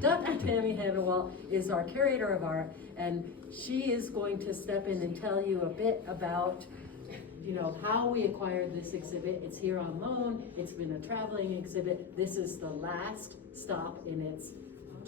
Dr. Tammy Hannawalt is our curator of art, and she is going to step in and tell you a bit about how we acquired this exhibit. It's here on loan. It's been a traveling exhibit. This is the last stop in its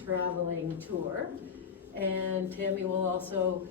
traveling tour. And Tammy will also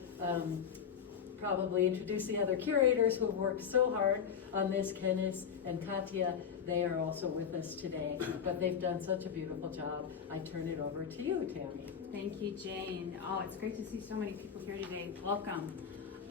probably introduce the other curators who have worked so hard on this. Kenneth and Katya, they are also with us today, but they've done such a beautiful job. I turn it over to you, Tammy. Thank you, Jane. Oh, it's great to see so many people here today. Welcome.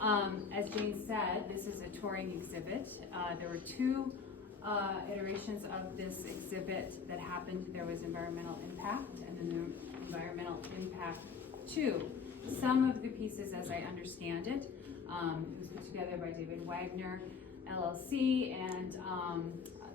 As Jane said, this is a touring exhibit. There were two iterations of this exhibit that happened. There was Environmental Impact and then the Environmental Impact 2. Some of the pieces, as I understand it, it was put together by David Wagner, LLC, and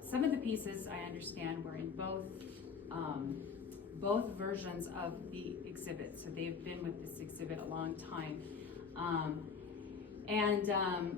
some of the pieces I understand were in both versions of the exhibit. So they've been with this exhibit a long time.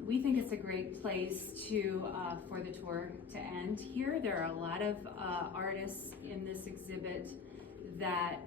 We think it's a great place for the tour to end here. There are a lot of artists in this exhibit that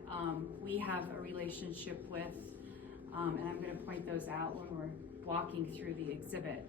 we have a relationship with, and I'm going to point those out when we're walking through the exhibit.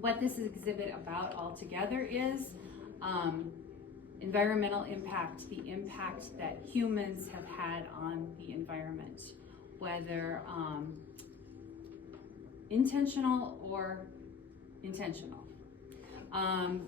What this exhibit about altogether is environmental impact, the impact that humans have had on the environment, whether intentional or intentional.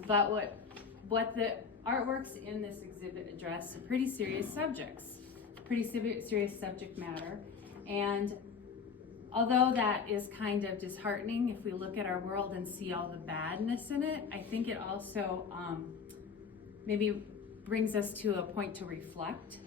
But what the artworks in this exhibit address are pretty serious subjects, serious subject matter. And although that is kind of disheartening if we look at our world and see all the badness in it, I think it also maybe brings us to a point to reflect.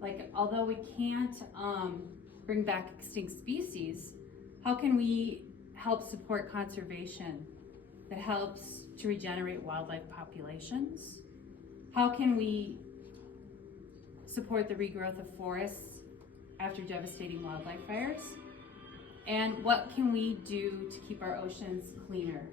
Like, although we can't bring back extinct species, how can we help support conservation that helps to regenerate wildlife populations? How can we support the regrowth of forests after devastating wildlife fires? And what can we do to keep our oceans cleaner?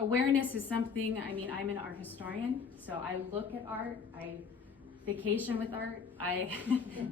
Awareness is something, I'm an art historian, so I look at art, I vacation with art, I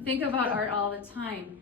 think about art all the time.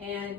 And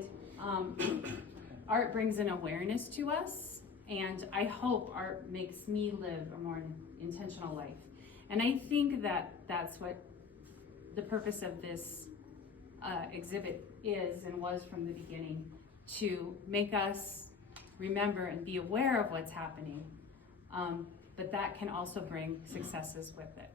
art brings an awareness to us, and I hope art makes me live a more intentional life. And I think that that's what the purpose of this exhibit is and was from the beginning, to make us remember and be aware of what's happening, but that can also bring successes with it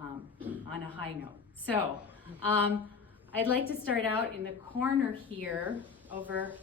on a high note. So I'd like to start out in the corner here over.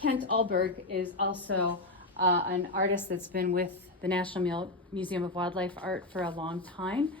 Kent Alberg is also an artist that's been with the National Museum of Wildlife Art for a long time.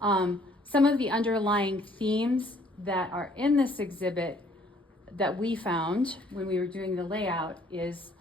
Some of the underlying themes that are in this exhibit that we found when we were doing the layout is,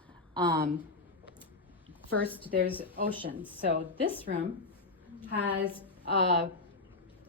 first, there's oceans. So this room has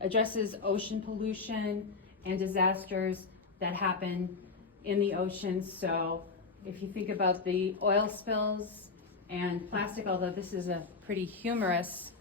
addresses ocean pollution and disasters that happen in the oceans. So if you think about the oil spills and plastic, although this is a pretty humorous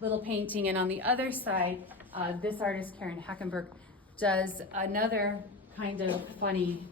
little painting. And on the other side, this artist, Karen Hackenberg, does another kind of funny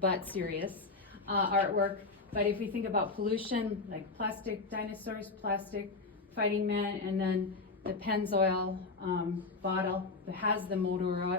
but serious artwork. But if we think about pollution, like plastic dinosaurs, plastic fighting men, and then the Pennzoil bottle that has the motor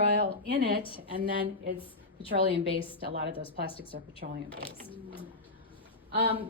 oil in it, and then it's petroleum based. A lot of those plastics are petroleum based.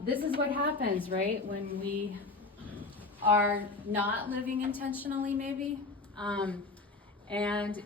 This is what happens, right, when we are not living intentionally, maybe. And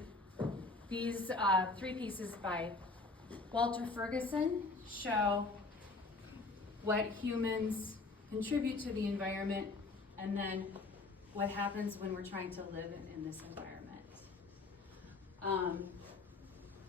these three pieces by Walter Ferguson show what humans contribute to the environment, and then what happens when we're trying to live in this environment.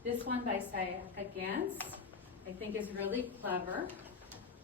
This one by Sayaka Gans, I think, is really clever.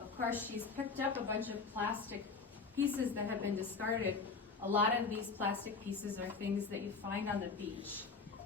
Of course, she's picked up a bunch of plastic pieces that have been discarded. A lot of these plastic pieces are things that you find on the beach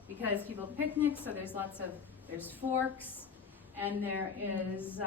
because people picnic, so there's forks, and there is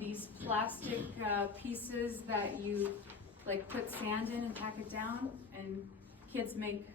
these plastic pieces that you like put sand in and pack it down, and kids make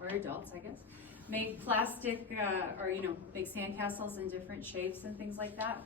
or adults, I guess, make plastic, or, make sandcastles in different shapes and things like that.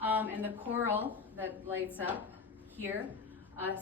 And the coral that lights up here,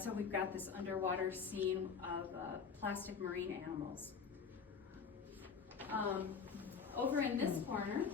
so we've got this underwater scene of plastic marine animals. Over in this corner,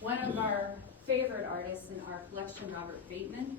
one of our favorite artists in our collection, Robert Bateman.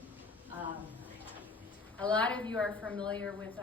A lot of you are familiar with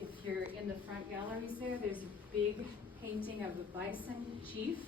if you're in the front galleries there's a big painting of the bison chief,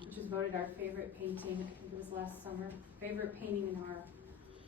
which was voted our favorite painting, I think it was last summer, favorite painting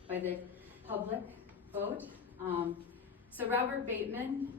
by the public vote. So Robert Bateman,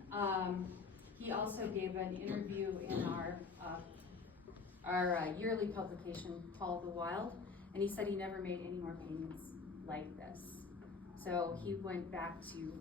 he also gave an interview in our yearly publication, Call of the Wild, and he said he never made any more paintings like this. So he went back to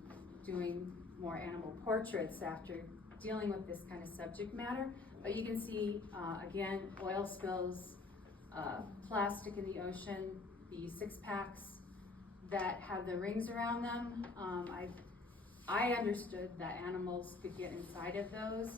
doing more animal portraits after dealing with this kind of subject matter. But you can see, again, oil spills, plastic in the ocean, the 6-packs that have the rings around them. I understood that animals could get inside of those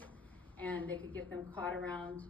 and they could get them caught around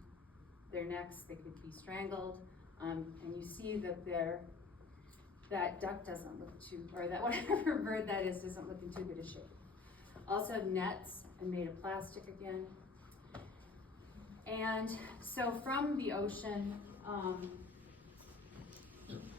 their necks, they could be strangled. And you see that duck doesn't look or that whatever bird that is doesn't look in too good a shape. Also nets and made of plastic again. And so from the ocean,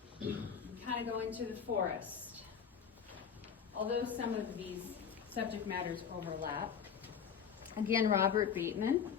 kind of go into the forest. Although some of these subject matters overlap. Again, Robert Bateman.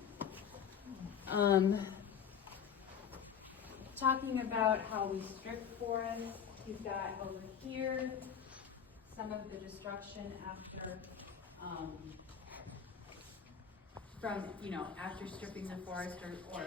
Talking about how we strip forests. He's got over here some of the destruction after after stripping the forest or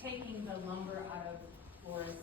taking the lumber out of forest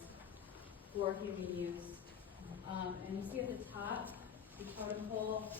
for human use. And you see at the top, the totem pole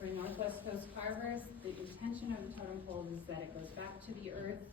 for Northwest Coast Carvers. The intention of the totem pole is that it goes back to the earth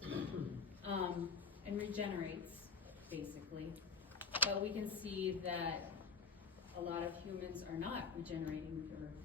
and regenerates, basically. But we can see that a lot of humans are not regenerating the earth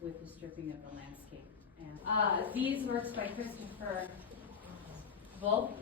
with the stripping of the landscape. And these works by Christopher Volk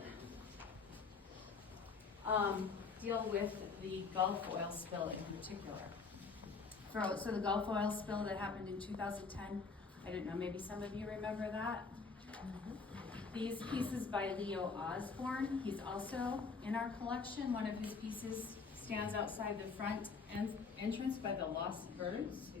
deal with the Gulf oil spill in particular. So the Gulf oil spill that happened in 2010, I don't know, maybe some of you remember that. These pieces by Leo Osborne, he's also in our collection. One of his pieces stands outside the front entrance by the Lost Birds.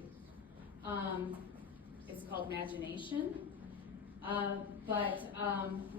It's called Imagination. But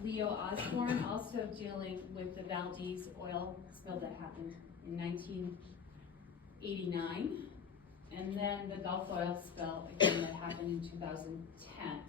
Leo Osborne also dealing with the Valdez oil spill that happened in 1989. And then the Gulf oil spill, again, that happened in 2010.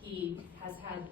He has had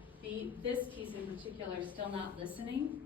this piece in particular, Still Not Listening,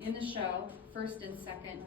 in the show, first and second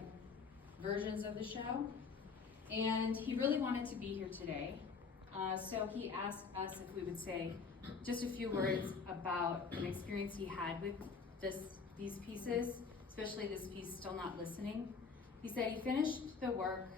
versions of the show. And he really wanted to be here today. So he asked us if we would say just a few words about an experience he had with these pieces, especially this piece, Still Not Listening. He said he finished the work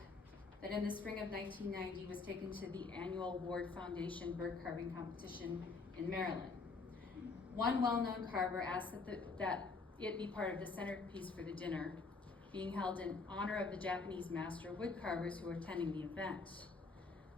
that in the spring of 1990 was taken to the annual Ward Foundation bird carving competition in Maryland. One well-known carver asked that it be part of the centerpiece for the dinner, being held in honor of the Japanese master wood carvers who were attending the event.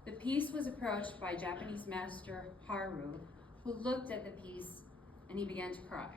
The piece was approached by Japanese master Haru, who looked at the piece and he began to cry.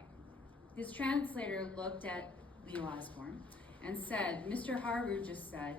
His translator looked at Leo Osborne and said, "Mr. Haru just said,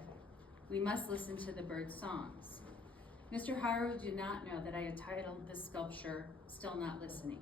we must listen to the bird songs." Mr. Haru did not know that I had titled this sculpture, Still Not Listening.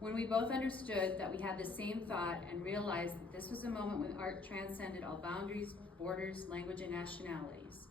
When we both understood that we had the same thought and realized that this was a moment when art transcended all boundaries, borders, language, and nationalities.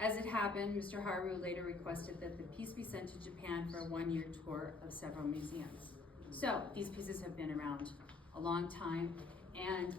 As it happened, Mr. Haru later requested that the piece be sent to Japan for a one-year tour of several museums. So these pieces have been around a long time, and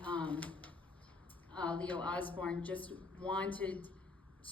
Leo Osborne just wanted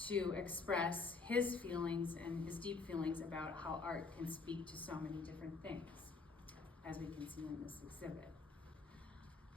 to express his feelings and his deep feelings about how art can speak to so many different things, as we can see in this exhibit.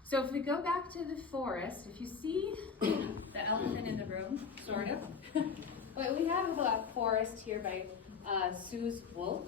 So if we go back to the forest, if you see the elephant in the room, sort of, what we have a forest forest here by Suze Wolf.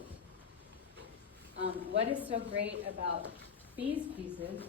What is so great about these pieces,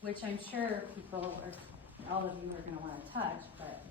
which I'm sure people, or all of you are going to want to touch, but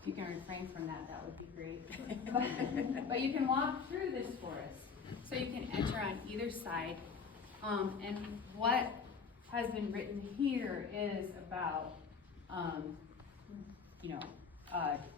if you can refrain from that, that would be great. But you can walk through this forest, so you can enter on either side. And what has been written here is about,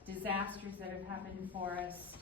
disasters that have happened in forests,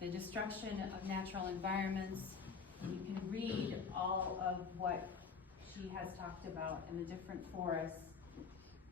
the destruction of natural environments. You can read all of what she has talked about in the different forests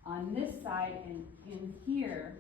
on this side and in here.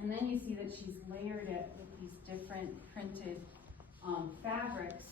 And then you see that she's layered it with these different printed fabrics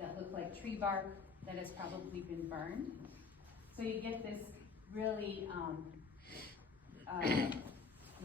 that look like tree bark that has probably been burned. So you get this really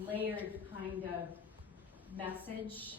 layered kind of message,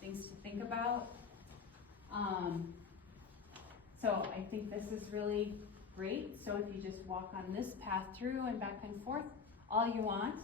things to think about. So I think this is really great. So if you just walk on this path through and back and forth all you want,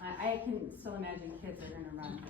I can still imagine kids are gonna run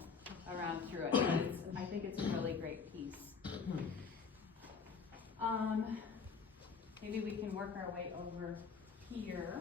around through it. But I think it's a really great piece. Maybe we can work our way over here.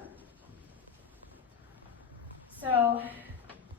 So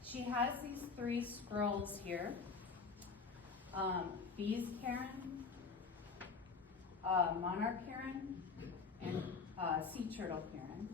she has these 3 scrolls here. Bees Karen, Monarch Karen, and Sea Turtle Karen.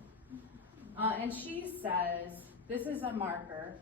And she says, this is a marker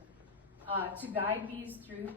to guide bees through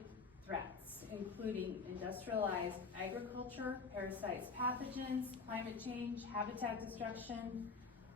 threats, including industrialized agriculture, parasites, pathogens, climate change, habitat destruction,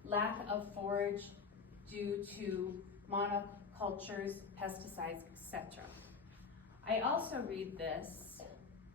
lack of forage due to monocultures, pesticides, etc. I also read this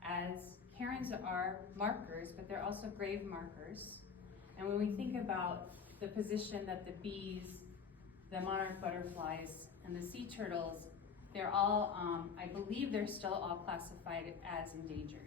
as Karens are markers, but they're also grave markers. And when we think about the position that the bees, the monarch butterflies, and the sea turtles, they're all, I believe they're still all classified as endangered.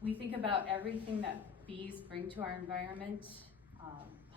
We think about everything that bees bring to our environment,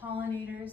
pollinators.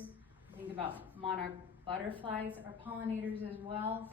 We think about monarch butterflies are pollinators as well,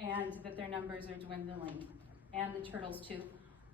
and that their numbers are dwindling, and the turtles too.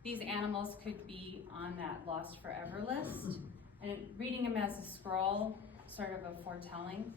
These animals could be on that lost forever list, and reading them as a scroll, sort of a foretelling,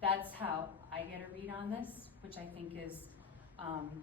that's how I get a read on this, which I think is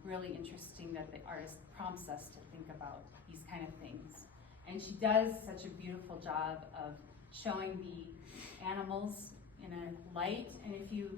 really interesting that the artist prompts us to think about these kind of things. And she does such a beautiful job of showing the animals in a light, and if you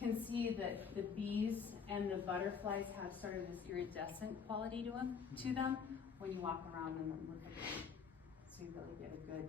can see that the bees and the butterflies have sort of this iridescent quality to them when you walk around them and look at them. So you really get a good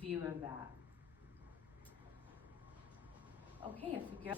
view of that. Okay, if we go.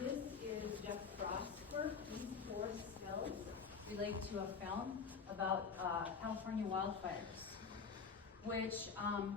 This is Jeff Frost's work. These 4 stills relate to a film about California wildfires, which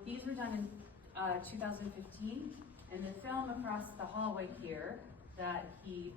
these were done in 2015, and the film across the hallway here that he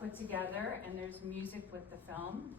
put together, and there's music with the film.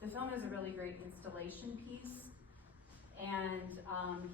The film is a really great installation piece, and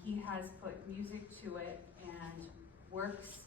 he has put music to it and works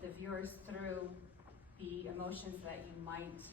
the viewers through the emotions that you might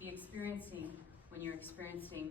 be experiencing when you're experiencing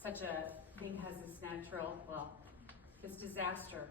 such a thing as this this disaster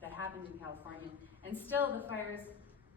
that happened in California. And still the fires,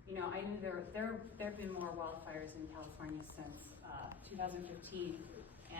I knew there have been more wildfires in California since 2015.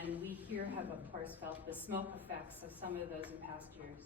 And we here have, of course, felt the smoke effects of some of those in past years.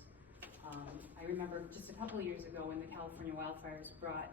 I remember just a couple of years ago when the California wildfires brought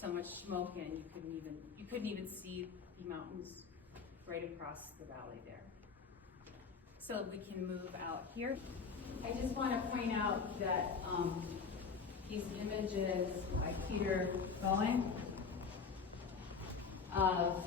so much smoke in, you couldn't even see the mountains right across the valley there. So we can move out here. I just want to point out that these images by Peter Bowen of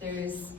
there's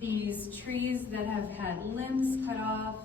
these trees that have had limbs cut off,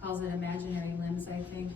calls it imaginary limbs, I think.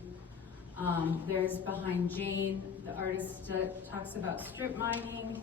There's behind Jane, the artist talks about strip mining.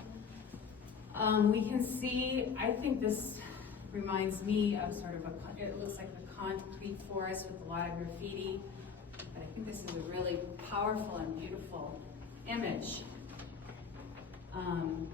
We can see, I think this reminds me of sort of it looks like a concrete forest with a lot of graffiti, but I think this is a really powerful and beautiful image. And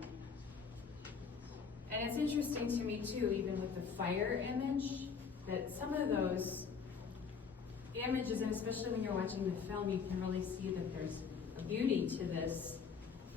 it's interesting to me too, even with the fire image, that some of those images, and especially when you're watching the film, you can really see that there's a beauty to this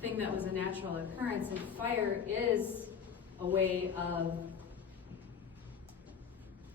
thing that was a natural occurrence. And fire is a way of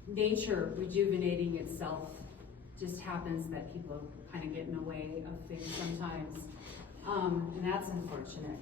nature rejuvenating itself. Just happens that people kind of get in the way of things sometimes, and that's unfortunate.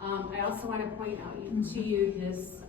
I also want to point out to you this,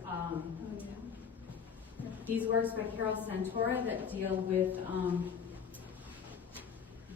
these works by Carol Santora that deal with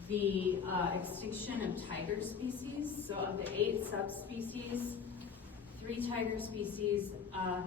the extinction of tiger species. So of the 8 subspecies, 3 tiger species have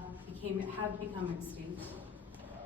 become extinct.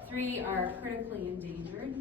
3 are critically endangered.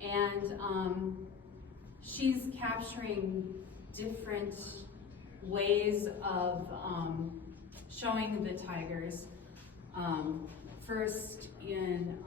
And she's capturing different ways of showing the tigers. First in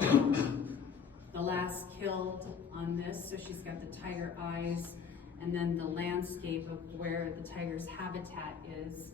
The Last Killed on this, so she's got the tiger eyes, and then the landscape of where the tiger's habitat is.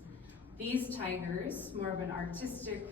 These tigers, more of an artistic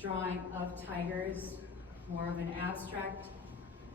drawing of tigers, more of an abstract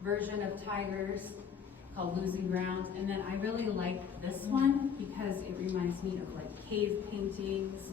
version of tigers called Losing Ground. And then I really like this one because it reminds me of like cave paintings,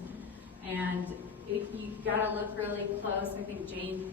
and you gotta look really close. I think Jane,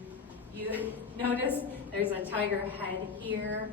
you notice there's a tiger head here.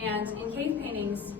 And in cave paintings,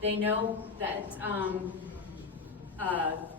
they know that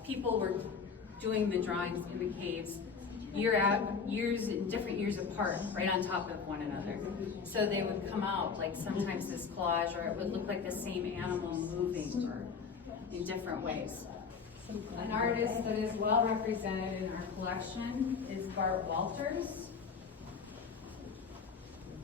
people were doing the drawings in the caves different years apart, right on top of one another. So they would come out like sometimes this collage, or it would look like the same animal moving or in different ways. An artist that is well represented in our collection is Bart Walters.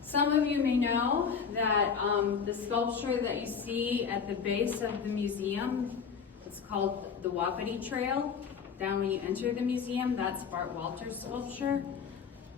Some of you may know that the sculpture that you see at the base of the museum, it's called the Wapiti Trail. Down when you enter the museum, that's Bart Walters' sculpture.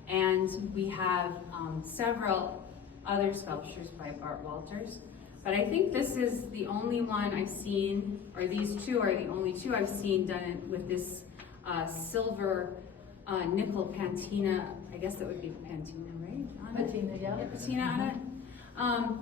And we have several other sculptures by Bart Walters. But I think this is the only one I've seen, or these 2 are the only 2 I've seen done with this silver nickel patina. I guess that would be patina, right? Patina, yeah. Patina on it.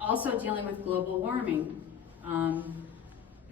Also dealing with global warming.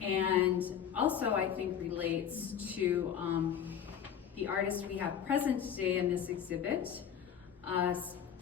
And also I think relates to the artist we have present today in this exhibit,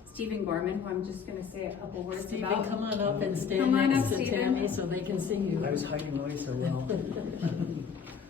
Stephen Gorman, who I'm just going to say a couple words Stephen, about. come on up and stand Come on next up, to Stephen. Tammy so they can see you. I was hiding away so well.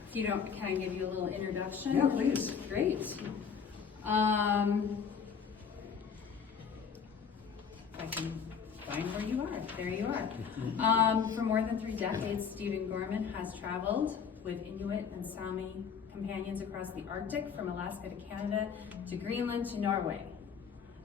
If you don't, can I give you a little introduction? Yeah, please. Great. I can find where you are. There you are. For more than 3 decades, Stephen Gorman has traveled with Inuit and Sami companions across the Arctic, from Alaska to Canada, to Greenland to Norway.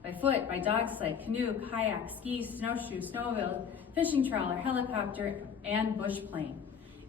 By foot, by dog sled, canoe, kayak, ski, snowshoe, snowmobile, fishing trawler, helicopter, and bush plane,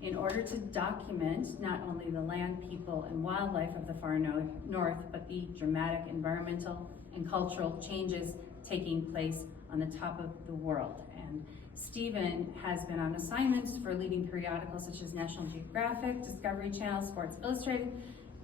in order to document not only the land, people, and wildlife of the far north, but the dramatic environmental and cultural changes taking place on the top of the world. And Stephen has been on assignments for leading periodicals such as National Geographic, Discovery Channel, Sports Illustrated,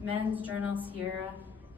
Men's Journal, Sierra,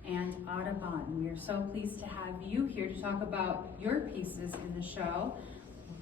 and Audubon. We are so pleased to have you here to talk about your pieces in the show.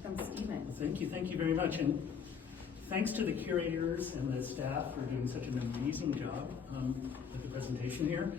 Welcome, Stephen. Thank you very much. And thanks to the curators and the staff for doing such an amazing job with the presentation here.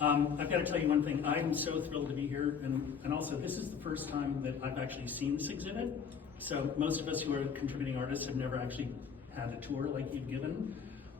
I've got to tell you one thing. I'm so thrilled to be here, and also this is the first time that I've actually seen this exhibit. So most of us who are contributing artists have never actually had a tour like you've given,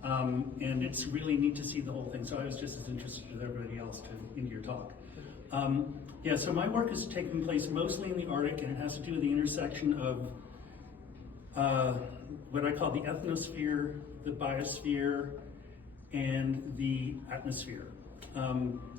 and it's really neat to see the whole thing. So I was just as interested as everybody else into your talk. So my work is taking place mostly in the Arctic, and it has to do with the intersection of what I call the ethnosphere, the biosphere, and the atmosphere.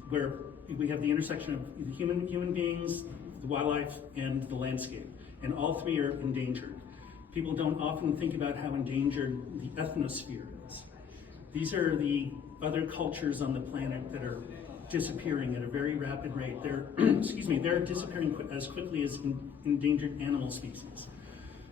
Where we have the intersection of human beings, the wildlife, and the landscape, and all 3 are endangered. People don't often think about how endangered the ethnosphere is. These are the other cultures on the planet that are disappearing at a very rapid rate. They're, they're disappearing as quickly as endangered animal species.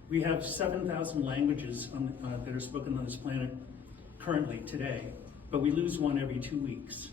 We have 7,000 languages that are spoken on this planet currently, today, but we lose one every 2 weeks.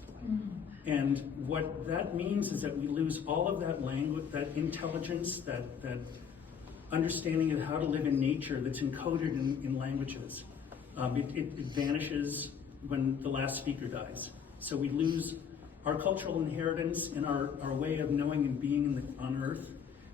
And what that means is that we lose all of that language, that intelligence, that understanding of how to live in nature that's encoded in languages. It vanishes when the last speaker dies. So we lose our cultural inheritance and our way of knowing and being on Earth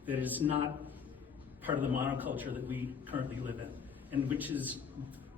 that is not part of the monoculture that we currently live in, and which is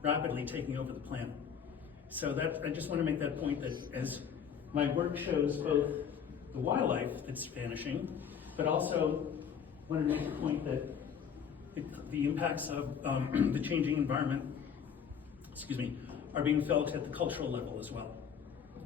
rapidly taking over the planet. So that I just want to make that point, that as my work shows both the wildlife that's vanishing, but also want to make the point that the impacts of the changing environment, are being felt at the cultural level as well.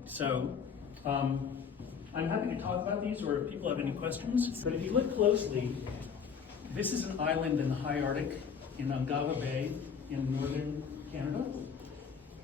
So I'm happy to talk about these, or if people have any questions. But if you look closely, this is an island in the high Arctic in Ungava Bay in northern Canada.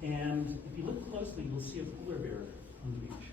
And if you look closely, you'll see a polar bear on the beach.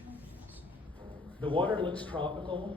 The water looks tropical.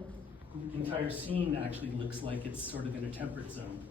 The entire scene actually looks like it's sort of in a temperate zone.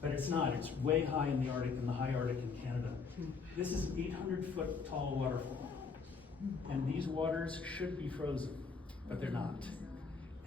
But it's not. It's way high in the Arctic, in the high Arctic in Canada. This is an 800-foot tall waterfall. And these waters should be frozen, but they're not.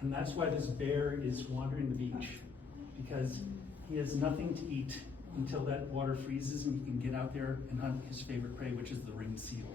And that's why this bear is wandering the beach, because he has nothing to eat until that water freezes and he can get out there and hunt his favorite prey, which is the ringed seal.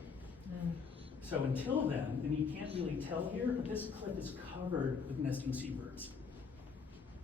So until then, and you can't really tell here, but this cliff is covered with nesting seabirds.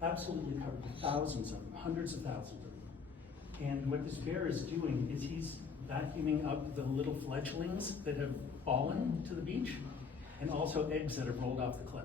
Absolutely covered with thousands of them, hundreds of thousands of them. And what this bear is doing is he's vacuuming up the little fledglings that have fallen to the beach, and also eggs that have rolled off the cliff.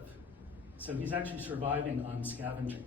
So he's actually surviving on scavenging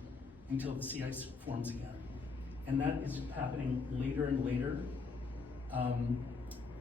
until the sea ice forms again. And that is happening later and later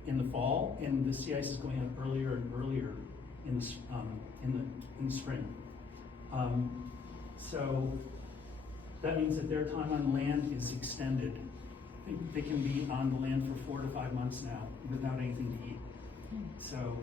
in the fall, and the sea ice is going up earlier and earlier in the spring. So that means that their time on land is extended. They can be on the land for 4 to 5 months now without anything to eat. So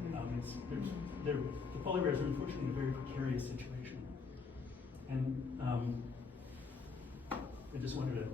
the polar bears are unfortunately in a very precarious situation. And I just wanted to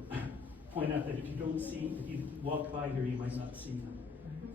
point out that if you walk by here, you might not see them.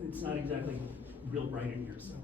It's not exactly real bright in here, so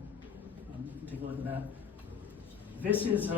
take a look at that. This is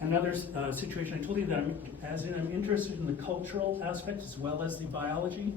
another situation. I told you that I'm interested in the cultural aspect as well as the biology.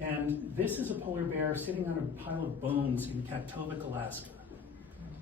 And this is a polar bear sitting on a pile of bones in Kaktovik, Alaska.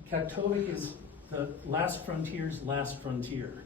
Kaktovik is the last frontier's last frontier.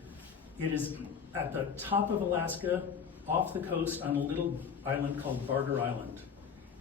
It is at the top of Alaska, off the coast on a little island called Barter Island.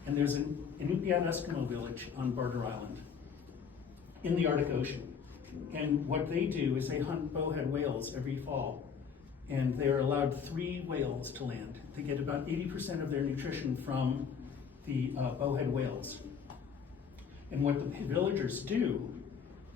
And there's an Inupiat Eskimo village on Barter Island in the Arctic Ocean. And what they do is they hunt bowhead whales every fall. And they're allowed 3 whales to land. They get about 80% of their nutrition from the bowhead whales. And what the villagers do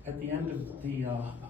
at the end of the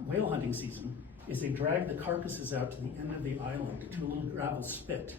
whale hunting season is they drag the carcasses out to the end of the island to a little gravel spit.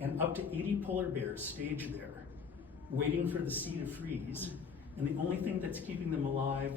And up to 80 polar bears stage there, waiting for the sea to freeze. And the only thing that's keeping them alive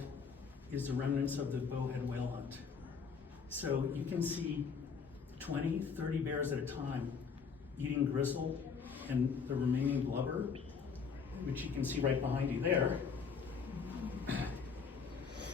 is the remnants of the bowhead whale hunt. So you can see 20, 30 bears at a time eating gristle and the remaining blubber, which you can see right behind you there.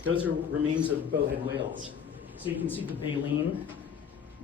Those are remains of bowhead whales. So you can see the baleen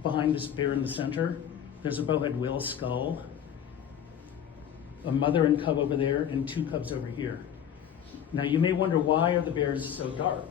behind this bear in the center. There's a bowhead whale skull, a mother and cub over there, and 2 cubs over here. Now you may wonder, why are the bears so dark?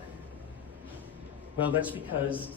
Well, that's because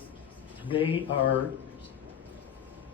they are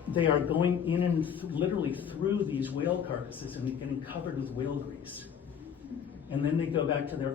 going in and literally through these whale carcasses and getting covered with whale grease. And then they go back to their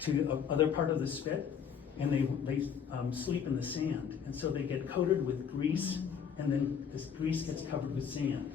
to other part of the spit, and they sleep in the sand. And so they get coated with grease, and then this grease gets covered with sand.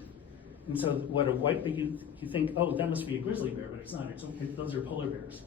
And so what you think, oh, that must be a grizzly bear, but it's not. Those are polar bears.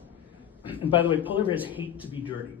And by the way, polar bears hate to be dirty.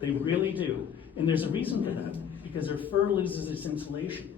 They really do. And there's a reason for that, because their fur loses its insulation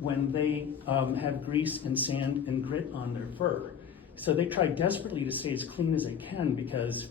when they have grease and sand and grit on their fur. So they try desperately to stay as clean as they can, because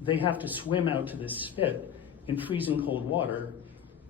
they have to swim out to this spit in freezing cold water,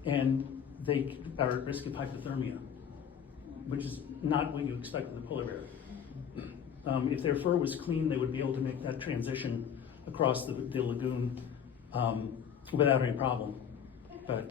and they are at risk of hypothermia. which is not what you expect with a polar bear. If their fur was clean, they would be able to make that transition across the lagoon without any problem. But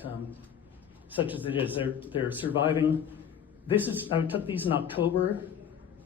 such as it is, they're surviving. I took these in October.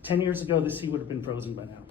10 years ago, the sea would have been frozen by now.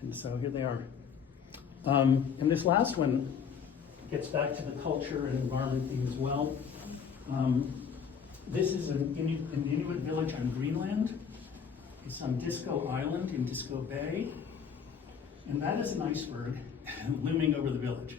And so here they are. And this last one gets back to the culture and environment theme as well. This is an Inuit village on Greenland. It's on Disco Island in Disco Bay. And that is an iceberg looming over the village.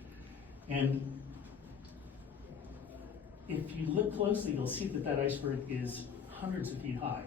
And if you look closely, you'll see that that iceberg is hundreds of feet high,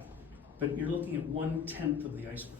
but you're looking at 1/10 of the iceberg.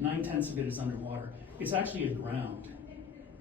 9/10 of it is underwater. It's actually aground,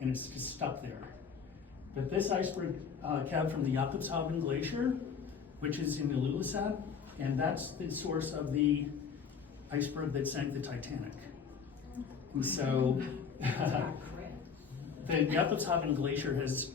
and it's just stuck there. But this iceberg came from the Jakobshavn Glacier, which is in Ilulissat, and that's the source of the iceberg that sank the Titanic. And so, the Jakobshavn Glacier has,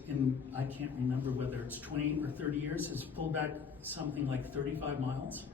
I can't remember whether it's 20 or 30 years, has pulled back something like 35 miles.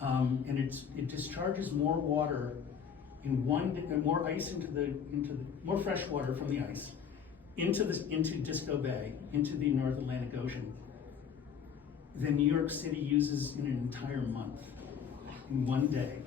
And it discharges more water more ice more fresh water from the ice into Disco Bay, into the North Atlantic Ocean, than New York City uses in an entire month, in one day.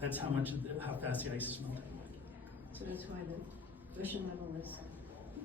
That's how fast the ice is melting. So that's why the ocean level is.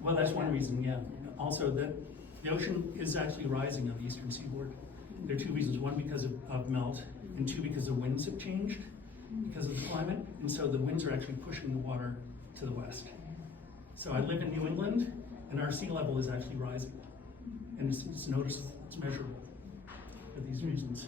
Well, that's one reason, yeah. Also, that the ocean is actually rising on the eastern seaboard. There are two reasons. One, because of melt, and two, because the winds have changed because of the climate. And so the winds are actually pushing the water to the west. So I live in New England, and our sea level is actually rising. And it's noticeable, it's measurable for these reasons.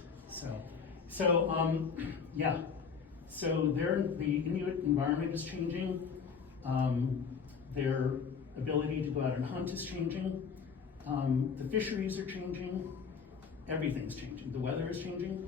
Yeah. So the Inuit environment is changing. Their ability to go out and hunt is changing. The fisheries are changing. Everything's changing. The weather is changing.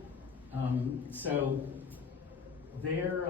So they're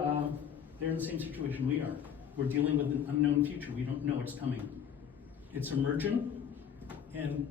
in the same situation we are. We're dealing with an unknown future. We don't know what's coming. It's emergent, and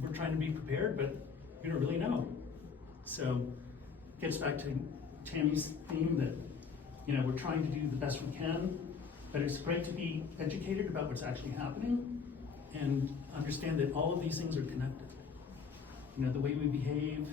we're trying to be prepared, but we don't really know. So it gets back to Tammy's theme that we're trying to do the best we can, but it's great to be educated about what's actually happening and understand that all of these things are connected. The way we behave,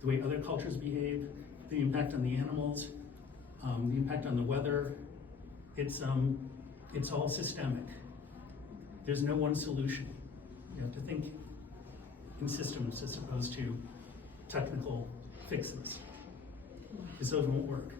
the way other cultures behave, the impact on the animals, the impact on the weather, it's all systemic. There's no one solution. You have to think in systems as opposed to technical fixes, because those won't work.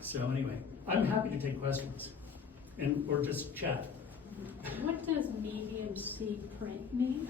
So anyway, I'm happy to take questions or just chat. What does medium C print mean?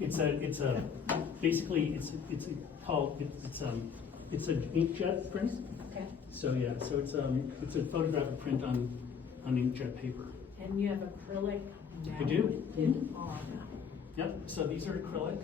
It's an inkjet print. Okay. So yeah, it's a photographic print on inkjet paper. And you have acrylic now? I do. In on. Yep. So these are acrylic.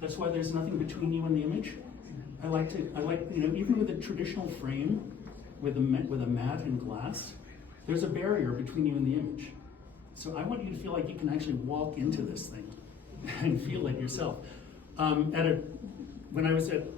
That's why there's nothing between you and the image. I like even with a traditional frame with a mat and glass, there's a barrier between you and the image. So I want you to feel like you can actually walk into this thing and feel it yourself. When I was at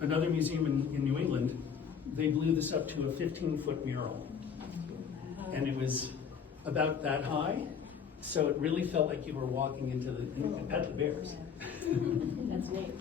another museum in New England, they blew this up to a 15-foot mural, and it was about that high. So it really felt like you were walking into at the bears. That's neat.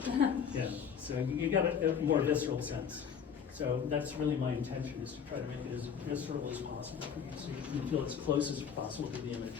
Yeah. So you got a more visceral sense. So that's really my intention, is to try to make it as visceral as possible for you, so you can feel as close as possible to the image.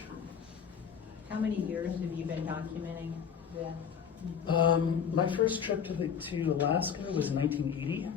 How many years have you been documenting this? My first trip to Alaska was in 1980.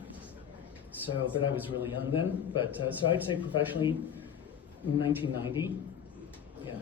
But I was really young then. But so I'd say professionally in 1990. Yeah.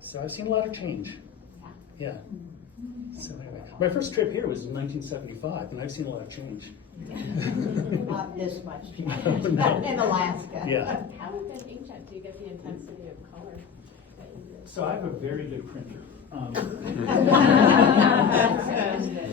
So I've seen a lot of change. Yeah. So anyway, my first trip here was in 1975, and I've seen a lot of change. Not this much. No. In Alaska. Yeah. How with that inkjet do you get the intensity of color that you do? So I have a very good printer.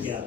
Yeah.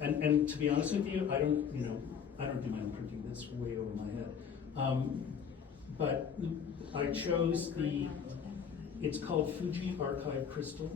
And to be honest with you, I don't do my own printing. That's way over my head. But I chose it's called Fuji Archive Crystal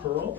Pearl.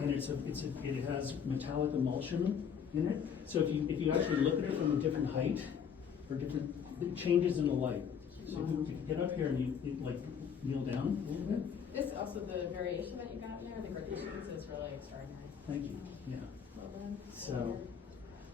and it has metallic emulsion in it. So if you actually look at it from a different height, or different, it changes in the light. So if you get up here and you like kneel down a little bit. This also, the variation that you got in there, the gradations is really extraordinary. Thank you, yeah. Well done. So,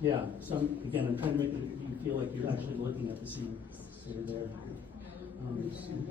yeah, so again, I'm trying to make you feel like you're actually looking at the scene. So you're there.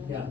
Yeah.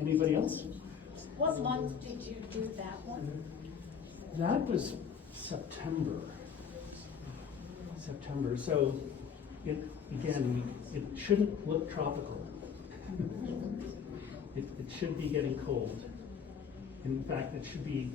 Anybody else? What month did you do that one? That was September. So it shouldn't look tropical. It should be getting cold. In fact, it should be,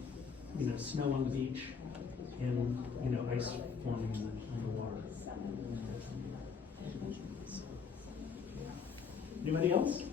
snow on the beach and, ice forming in the water. Anybody else?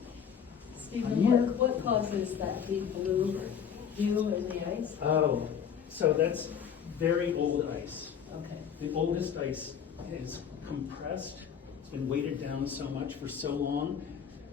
Stephen, what causes that deep blue hue in the ice? Oh, so that's very old ice. Okay. The oldest ice is compressed. It's been weighted down so much for so long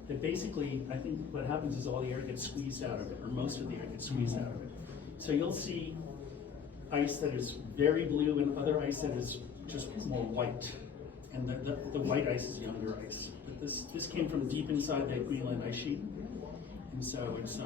that basically, I think what happens is all the air gets squeezed out of it, or most of the air gets squeezed out of it. So you'll see ice that is very blue and other ice that is just more white. And the white ice is younger ice. But this came from deep inside the Greenland ice sheet. And so it's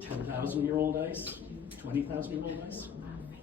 10,000-year-old ice, 20,000-year-old ice.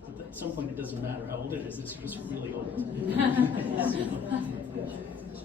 But at some point it doesn't matter how old it is, it's just really old.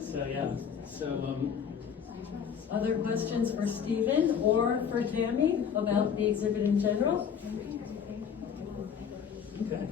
So yeah, Other questions for Stephen or for Tammy about the exhibit in general? okay.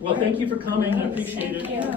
Well, thank you for coming, I appreciate it. Thank you.